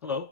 Hello,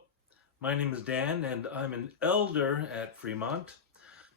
my name is Dan and I'm an elder at Fremont.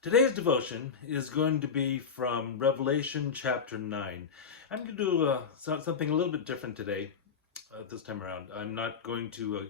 Today's devotion is going to be from Revelation chapter 9. I'm going to do something a little bit different today, this time around. I'm not going to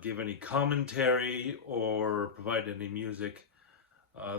give any commentary or provide any music.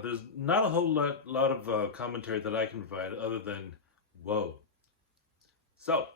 There's not a whole lot of commentary that I can provide other than whoa. So,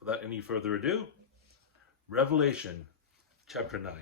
without any further ado, Revelation chapter 9.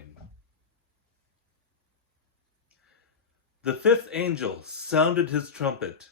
The fifth angel sounded his trumpet,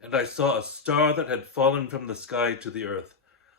and I saw a star that had fallen from the sky to the earth.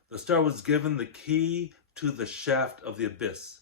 The star was given the key to the shaft of the abyss.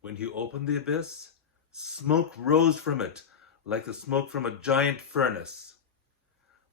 When he opened the abyss, smoke rose from it, like the smoke from a giant furnace.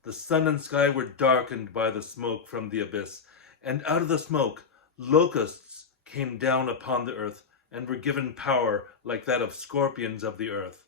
The sun and sky were darkened by the smoke from the abyss, and out of the smoke locusts came down upon the earth, and were given power like that of scorpions of the earth.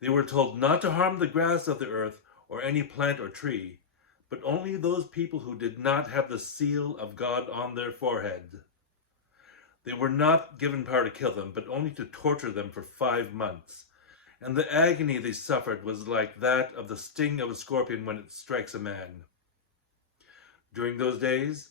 They were told not to harm the grass of the earth or any plant or tree, but only those people who did not have the seal of God on their forehead. They were not given power to kill them, but only to torture them for 5 months. And the agony they suffered was like that of the sting of a scorpion when it strikes a man. During those days,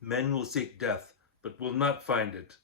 men will seek death, but will not find it.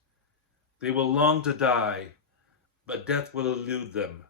They will long to die, but death will elude them.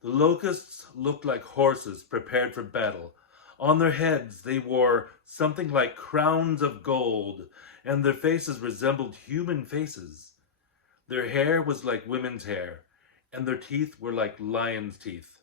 The locusts looked like horses prepared for battle. On their heads they wore something like crowns of gold, and their faces resembled human faces. Their hair was like women's hair, and their teeth were like lions' teeth.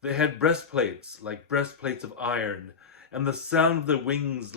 They had breastplates like breastplates of iron, and the sound of their wings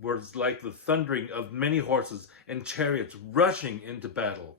was like the thundering of many horses and chariots rushing into battle.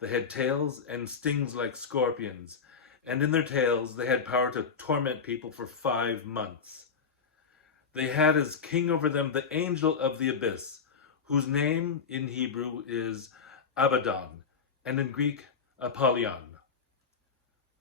They had tails and stings like scorpions, and in their tails they had power to torment people for 5 months. They had as king over them the angel of the abyss, whose name in Hebrew is Abaddon, and in Greek, Apollyon.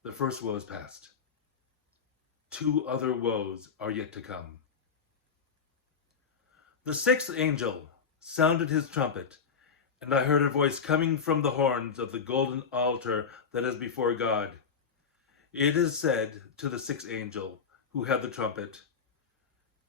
The first woe is past. 2 other woes are yet to come. The sixth angel sounded his trumpet, and I heard a voice coming from the horns of the golden altar that is before God. It is said to the sixth angel who had the trumpet,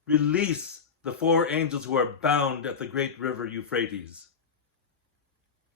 "Release the 4 angels who are bound at the great river Euphrates."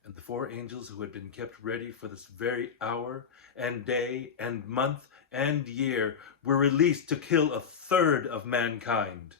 And the 4 angels who had been kept ready for this very hour and day and month and year were released to kill 1/3 of mankind.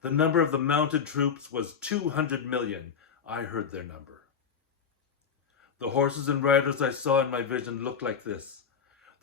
The number of the mounted troops was 200 million. I heard their number. The horses and riders I saw in my vision looked like this.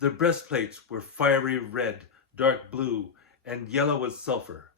Their breastplates were fiery red, dark blue, and yellow as sulfur.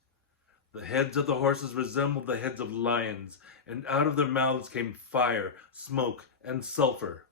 The heads of the horses resembled the heads of lions, and out of their mouths came fire, smoke, and sulfur.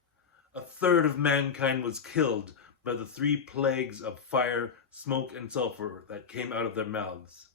1/3 of mankind was killed by the 3 plagues of fire, smoke, and sulfur that came out of their mouths.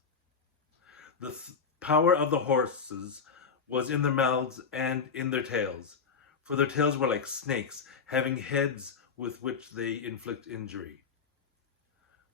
The power of the horses was in their mouths and in their tails, for their tails were like snakes, having heads with which they inflict injury.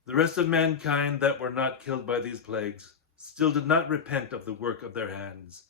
The rest of mankind that were not killed by these plagues still did not repent of the work of their hands.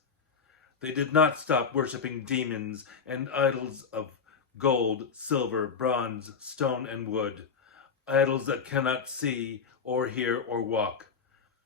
They did not stop worshipping demons and idols of gold, silver, bronze, stone, and wood, idols that cannot see or hear or walk.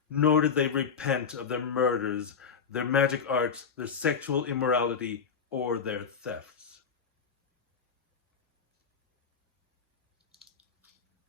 Nor did they repent of their murders, their magic arts, their sexual immorality, or their thefts.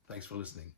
Thanks for listening.